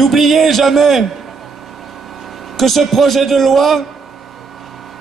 N'oubliez jamais que ce projet de loi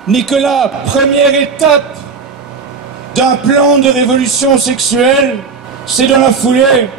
n'est que la première étape d'un plan de révolution sexuelle. C'est dans la foulée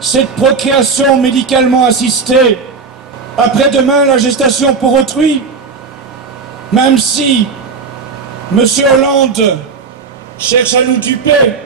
cette procréation médicalement assistée. Après-demain, la gestation pour autrui. Même si M. Hollande cherche à nous duper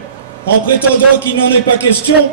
en prétendant qu'il n'en est pas question,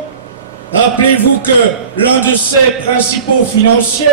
rappelez-vous que l'un de ses principaux financiers,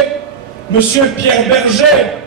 M. Pierre Berger,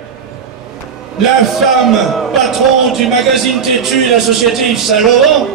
l'infâme patron du magazine Têtu et la société Yves Saint-Laurent,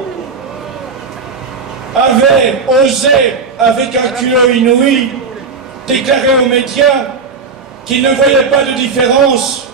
avait osé, avec un culot inouï, déclarer aux médias qu'il ne voyait pas de différence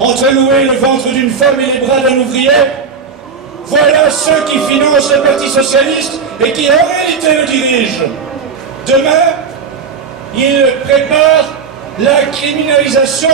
entre louer le ventre d'une femme et les bras d'un ouvrier. Voilà ceux qui financent le Parti Socialiste et qui en réalité le dirigent. Demain, ils préparent la criminalisation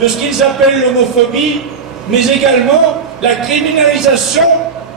de ce qu'ils appellent l'homophobie, mais également la criminalisation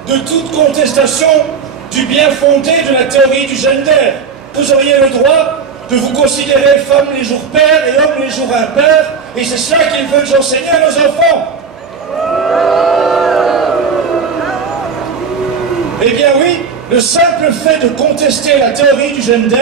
de toute contestation du bien fondé de la théorie du gender. Vous auriez le droit de vous considérer femme les jours pères et homme les jours impairs, et c'est cela qu'ils veulent enseigner à nos enfants. Eh bien oui, le simple fait de contester la théorie du gender,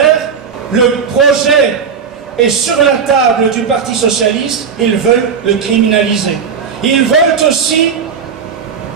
le projet est sur la table du Parti Socialiste, ils veulent le criminaliser. Ils veulent aussi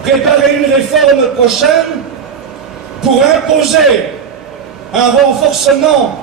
préparer une réforme prochaine pour imposer un renforcement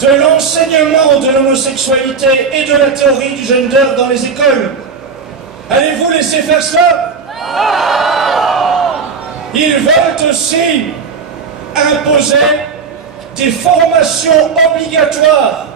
de l'enseignement de l'homosexualité et de la théorie du gender dans les écoles. Allez-vous laisser faire cela? Ils veulent aussi imposer des formations obligatoires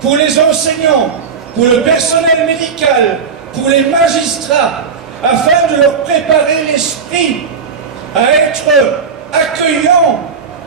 pour les enseignants, pour le personnel médical, pour les magistrats, afin de leur préparer l'esprit à être accueillants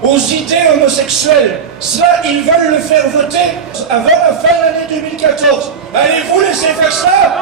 aux idées homosexuelles. Cela, ils veulent le faire voter avant la fin de l'année 2014. Allez-vous laisser faire cela?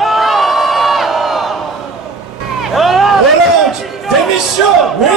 Hollande, démission, oui.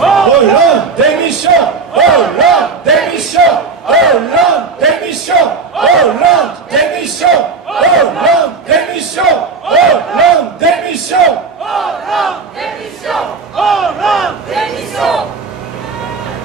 Hollande, démission. Hollande, démission. Hollande, démission. Hollande, démission. Hollande, démission. Hollande, démission. Hollande, démission. Hollande, démission.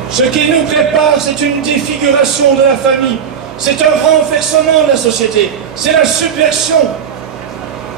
Ce qui nous prépare, c'est une défiguration de la famille. C'est un renversement de la société. C'est la subversion.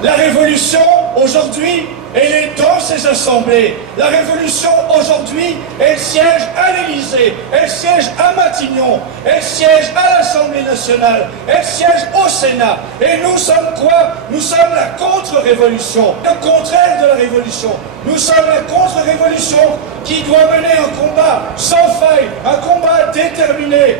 La révolution, aujourd'hui, elle est dans ces assemblées. La révolution, aujourd'hui, elle siège à l'Élysée, elle siège à Matignon, elle siège à l'Assemblée nationale, elle siège au Sénat. Et nous sommes quoi? Nous sommes la contre-révolution, le contraire de la révolution. Nous sommes la contre-révolution qui doit mener un combat sans faille, un combat déterminé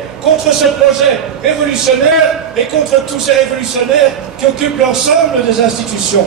contre ce projet révolutionnaire et contre tous ces révolutionnaires qui occupent l'ensemble des institutions.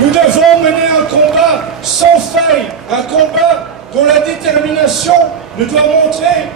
Nous devons mener un combat sans faille, un combat dont la détermination ne doit montrer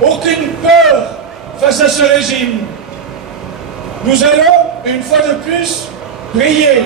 aucune peur face à ce régime. Nous allons, une fois de plus, prier.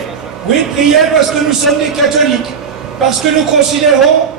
Oui, prier parce que nous sommes des catholiques, parce que nous considérons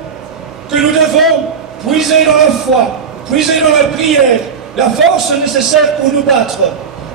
que nous devons puiser dans la foi, puiser dans la prière, la force nécessaire pour nous battre.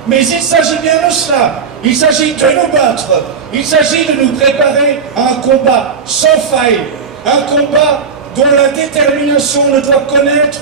Mais il s'agit bien de cela. Il s'agit de nous battre. Il s'agit de nous préparer à un combat sans faille. Un combat dont la détermination ne doit connaître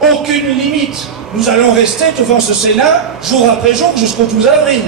aucune limite. Nous allons rester devant ce Sénat jour après jour jusqu'au 12 avril.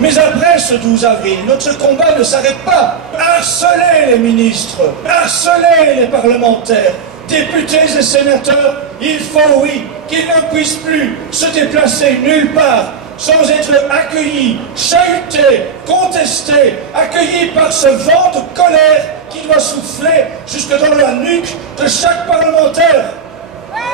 Mais après ce 12 avril, notre combat ne s'arrête pas. Harceler les ministres, harceler les parlementaires, députés et sénateurs, il faut, oui, qu'ils ne puissent plus se déplacer nulle part sans être accueillis, chahutés, contestés, accueillis par ce vent de colère qui doit souffler jusque dans la nuque de chaque parlementaire.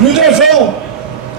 Nous devons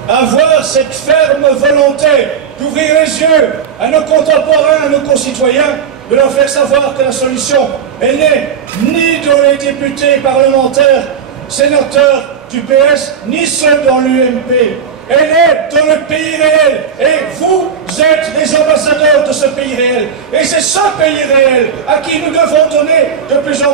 avoir cette ferme volonté d'ouvrir les yeux à nos contemporains, à nos concitoyens, de leur faire savoir que la solution, elle n'est ni dans les députés parlementaires, sénateurs du PS, ni ceux dans l'UMP. Elle est dans le pays réel. Et vous êtes les ambassadeurs de ce pays réel. Et c'est ce pays réel à qui nous devons donner de plus en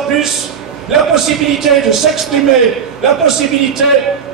plus la possibilité de s'exprimer, la possibilité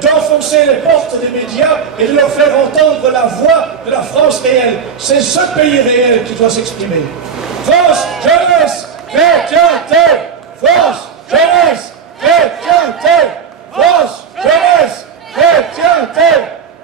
d'enfoncer les portes des médias et de leur faire entendre la voix de la France réelle. C'est ce pays réel qui doit s'exprimer. France, jeunesse, chrétienté! France, jeunesse, chrétienté! France, jeunesse, chrétienté!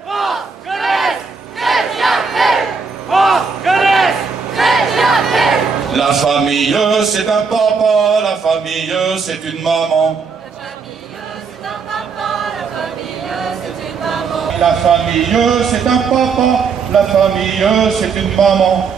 France, jeunesse, chrétienté! France, jeunesse, chrétienté! La famille, c'est un papa, la famille, c'est une maman. La famille, c'est un papa, la famille, c'est une maman. La famille, c'est un papa, la famille, c'est une maman.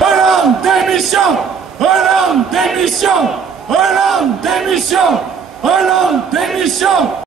Hollande, démission! Hollande, démission! Hollande, démission! Hollande, démission!